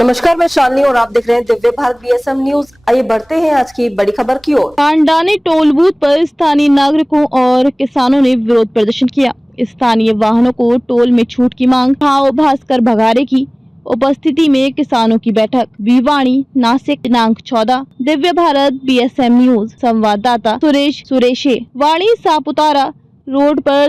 नमस्कार, मैं शालिनी और आप देख रहे हैं दिव्य भारत बीएसएम न्यूज। आइए बढ़ते हैं आज की बड़ी खबर की ओर। पांडाने टोल बूथ पर स्थानीय नागरिकों और किसानों ने विरोध प्रदर्शन किया। स्थानीय वाहनों को टोल में छूट की मांग, भाव भास्कर भगारे की उपस्थिति में किसानों की बैठक। भिवाड़ी, नासिक, दिनांक 14। दिव्य भारत बीएसएम न्यूज संवाददाता सुरेश सुरेशे। वाणी सापुतारा रोड पर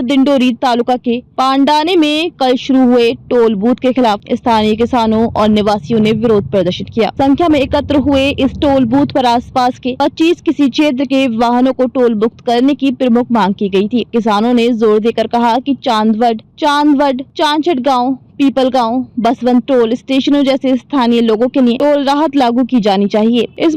दिंडोरी तालुका के पांडाने में कल शुरू हुए टोल बूथ के खिलाफ स्थानीय किसानों और निवासियों ने विरोध प्रदर्शन किया। संख्या में एकत्र हुए इस टोल बूथ पर आसपास के 25 किसी क्षेत्र के वाहनों को टोल मुक्त करने की प्रमुख मांग की गई थी। किसानों ने जोर देकर कहा कि चांदवड, चांचट गाँव, पीपल गांव, बसवंत टोल स्टेशनों जैसे स्थानीय लोगों के लिए टोल राहत लागू की जानी चाहिए। इस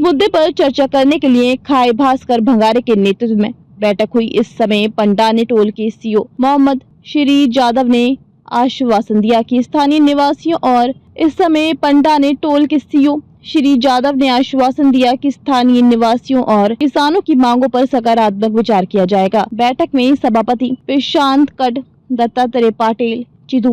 मुद्दे पर चर्चा करने के लिए खाए भास्कर भंगारे के नेतृत्व में बैठक हुई। इस समय पंडाने टोल के सीओ मोहम्मद श्री यादव ने आश्वासन दिया कि स्थानीय निवासियों और इस समय पंडाने टोल के सीओ श्री यादव ने आश्वासन दिया कि स्थानीय निवासियों और किसानों की मांगों पर सकारात्मक विचार किया जाएगा। बैठक में सभापति प्रशांत कड, दत्तात्रेय पाटिल, चिदू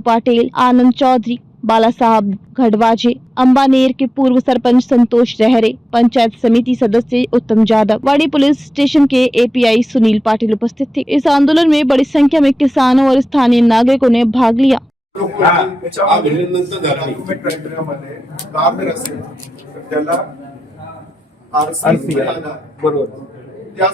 पाटिल, आनंद चौधरी, बाला साहब घड़वाजे, अंबानेर के पूर्व सरपंच संतोष रहरे, पंचायत समिति सदस्य उत्तम यादव, वाड़ी पुलिस स्टेशन के एपीआई सुनील पाटिल उपस्थित थे। इस आंदोलन में बड़ी संख्या में किसानों और स्थानीय नागरिकों ने भाग लिया।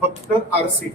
फक्त आरसी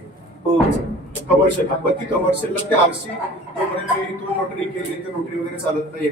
कमर्शियल बाकी कमर्शियलला ते आरसी तो नोटरी केली तर नोटरी वगैरे चालत नाही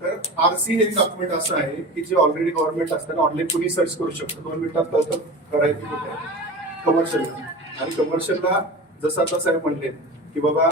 तर आरसी हे डॉक्युमेंट असं आहे की जे ऑलरेडी गव्हर्नमेंट असताना ऑनलाईन कुणी सर्च करू शकतो, 2 मिनिटात कळतं करायचं कमर्शियल. आणि कमर्शियलला जसं आता साहेब म्हणले की बाबा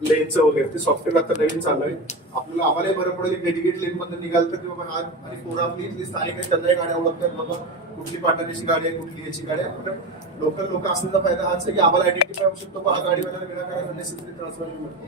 लेनचं वगैरे ते सॉफ्टवेअर आता नवीन चालू आहे. आपल्याला आम्हाला बरं पडेल डेडिकेट लेन मध्ये निघाल तर बाबा आज आणि पोरं आपली स्थानिक आहे त्यांनाही गाड्या ओळखतात बाबा कुठली पाटाण्याची गाडी आहे, कुठली याची गाडी आहे. पण लोकल लोक असण्याचा फायदा हाच आहे की आम्हाला आयडेंटिफाय होऊ शकतो हा गाडीवाल्याला विनाकारण अननेसेसरी त्रास व्हायला नको.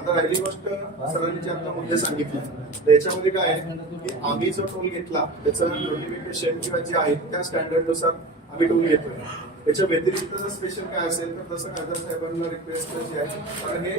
आता राहिली गोष्ट सरांनी जे आता मुद्दे सांगितले त्याच्यामध्ये काय आहे की आम्ही जो टोल घेतला त्याचं नोटिफिकेशन किंवा जे आहे त्या स्टँडर्डनुसार आम्ही टोल घेतोय. त्याच्या व्यतिरिक्त जर स्पेशल काय असेल तर तसं खासदार साहेबांना रिक्वेस्ट जी आहे कारण हे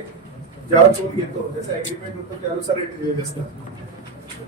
ज्यावेळेस टोल घेतो त्याचं अग्रीमेंट होतं त्यानुसार रेट दिलेले असतात.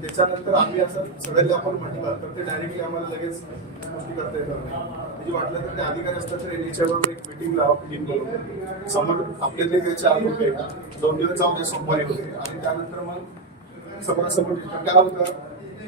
त्याच्यानंतर आम्ही असं सगळ्यांना आपण म्हटलं तर ते डायरेक्टली आम्हाला लगेच गोष्टी करता येणार नाही. म्हणजे वाटलं तर ते अधिकारी असतात तर याच्याबरोबर एक मीटिंग लावा, मीटिंग बोलवून समोर आपले जे 4 लोक आहेत 2 दिवस जाऊन सोमवारी होते आणि त्यानंतर मग समोरासमोर काय होतं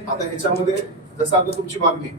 आता ह्याच्यामध्ये जसं आता तुमची मागणी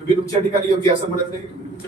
तुम्ही तुमच्या ठिकाणी योग्य असं म्हणत नाही,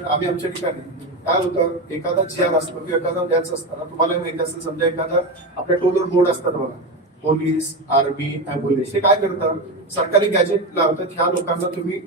आम्ही आमच्या ठिकाणी काय होतं एखादा जीआर असतो किंवा एखादा द्यायचं असताना तुम्हाला माहिती असेल समजा एखादा आपल्या टोलवर बोर्ड असतात बघा पोलीस, आर्मी, ऍम्ब्युलन्स हे काय करतात सरकारी गॅजेट लावतात ह्या लोकांना तुम्ही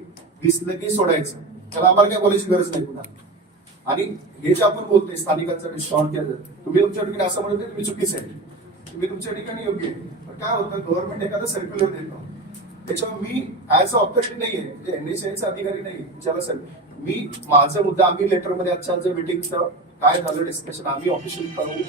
दिसलं की सोडायचं, त्याला आम्हाला काय बोलायची गरज नाही पुन्हा. आणि हे जे आपण बोलतोय स्थानिकांचा डिस्काउंट केलं तुम्ही तुमच्या ठिकाणी असं म्हणत तुम्ही चुकीचं आहे, तुम्ही तुमच्या ठिकाणी योग्य आहे. पण काय होतं गव्हर्नमेंट एखादा सर्क्युलर देतो त्याच्यावर मी ऍज अ ऑथॉरिटी नाहीये म्हणजे एनएचआयचा अधिकारी नाही ज्याला सर मी माझा मुद्दा आम्ही लेटरमध्ये आजच्या जर मिटिंगचं काय झालं डिस्कशन आम्ही ऑफिशियल करू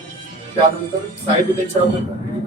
त्यानंतर साहेब त्याच्यावर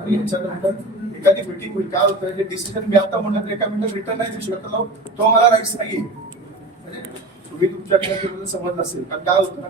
आणि याच्यानंतर एखादी मिटिंग होईल. काय होतं हे डिसिजन मी आता म्हणत एका मिनिटात रिटर्न नाही देऊ शकत तो मला राईट्स नाहीये. म्हणजे तुम्ही तुमच्या ठिकाणी समजलं असेल कारण काय होतं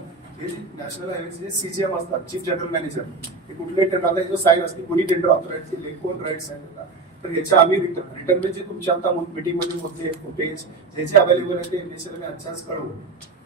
हे नॅशनल हायवेचे सीजीएम असतात चीफ जनरल मॅनेजर हे कुठले टेंडर जो साईन असते कुणी टेंडर ऑथराईज केले कोण राईट्स आहे तर याच्या आम्ही रिटर्न म्हणजे तुमच्या आता मीटिंग मध्ये होते फुटेज जे जे अवेलेबल आहे ते आम्ही आजच्याच कळवू.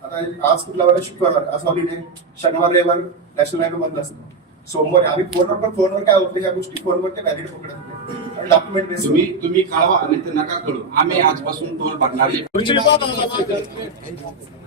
आता आज कुठला वेळा शुक्रवार आज हॉलिडे, शनिवार रविवार नॅशनल हायवे बंद असतो. सोमवारी आम्ही फोनवर काय होतं या गोष्टी फोनवर ते व्हॅलिड पकडत होते आणि डॉक्युमेंट तुम्ही कळवा आणि ते नका कळू आम्ही आजपासून टोल भरणार.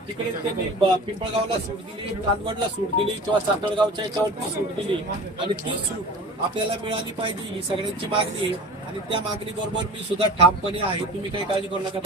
तिकडे त्यांनी पिंपळगावला सूट दिली, चांदवडला सूट दिली किंवा सातळगावच्या याच्यावरती सूट दिली आणि ती सूट आपल्याला मिळाली पाहिजे ही सगळ्यांची मागणी आहे. आणि त्या मागणी बरोबर मी सुद्धा ठामपणे आहे, तुम्ही काही काळजी करू नका.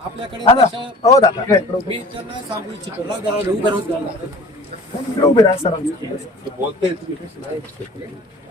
आपल्याकडे मी त्यांना सांगू इच्छितो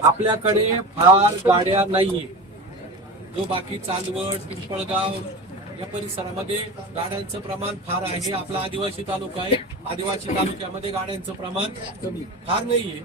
आपल्याकडे फार गाड्या नाहीये जो बाकी चांदवड पिंपळगाव या परिसरामध्ये गाड्यांचं प्रमाण फार आहे. आपला आदिवासी तालुका आहे, आदिवासी तालुक्यामध्ये गाड्यांचं प्रमाण कमी फार नाहीये.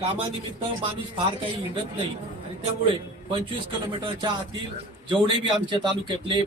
कामानिमित्त माणूस फार काही हिंडत नाही आणि त्यामुळे 25 किलोमीटरच्या आतील जेवढे बी आमच्या तालुक्यातले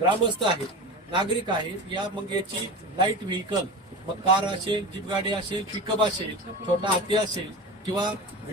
ग्रामस्थ आहेत, नागरिक आहेत, या मग याची लाईट व्हेकल, मग कार असेल, जीप गाडी असेल, पिकअप असेल, छोटा हत्ती असेल किंवा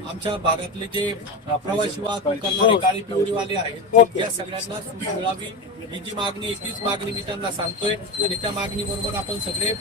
आमच्या भागातले जे प्रवासी वाहतूक करणारे गाडी पिवळीवाले आहेत, या सगळ्यांना सूट मिळावी ही जी मागणी आहे, तीच मागणी मी त्यांना सांगतोय. आणि त्या मागणी बरोबर आपण सगळे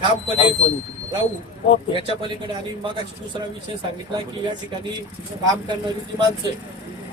ठामपणे राहू याच्या पलीकडे. आणि मग दुसरा विषय सांगितला की या ठिकाणी काम करणारी जी माणसं आहे,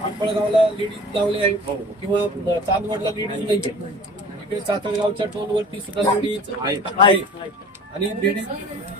पिंपळगावला लेडीज लावले आहे किंवा चांदवडला लेडीज नाहीये, इकडे चातळगावच्या टोलवरती सुद्धा लेडीज आहे आणि लेडीज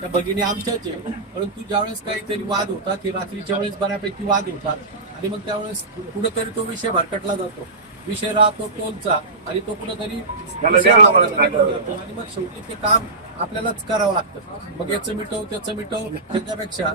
त्या भगिनी आमच्याच आहे. परंतु ज्यावेळेस काहीतरी वाद होतात, ते रात्रीच्या वेळेस बऱ्यापैकी वाद होतात आणि मग त्यावेळेस कुठेतरी तो विषय भरकटला जातो, विषय राहतो टोलचा आणि तो कुठेतरी आणि मग शेवटी ते काम आपल्यालाच करावं लागतं. मग याचं मिटव त्याचं मिटव त्याच्यापेक्षा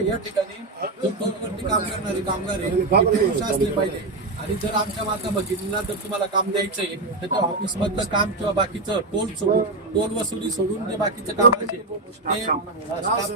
या ठिकाणी जो टोलवरती काम करणारे कामगार आहे ते खुश असले पाहिजे. आणि जर आमच्या माता भगिनींना जर तुम्हाला काम द्यायचंय तर त्या ऑफिस मधलं काम किंवा बाकीचं टोल वसुली सोडून जे बाकीचं काम असेल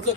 ते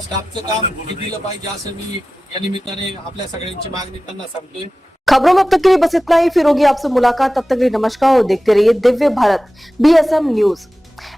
स्टाफचं काम हे दिलं पाहिजे, असं मी या निमित्ताने आपल्या सगळ्यांची मागणी त्यांना सांगतोय. खबरों में अब तक के लिए बस इतना ही। फिर होगी आपसे मुलाकात, तब तक के लिए नमस्कार और देखते रहिए दिव्य भारत BSM न्यूज।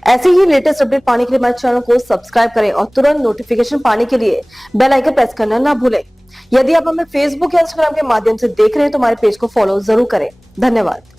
ऐसे ही लेटेस्ट अपडेट पाने के लिए हमारे चैनल को सब्सक्राइब करें और तुरंत नोटिफिकेशन पाने के लिए बेल आइकन प्रेस करना ना भूलें। यदि आप हमें फेसबुक या इंस्टाग्राम के माध्यम से देख रहे हैं तो हमारे पेज को फॉलो जरूर करें। धन्यवाद।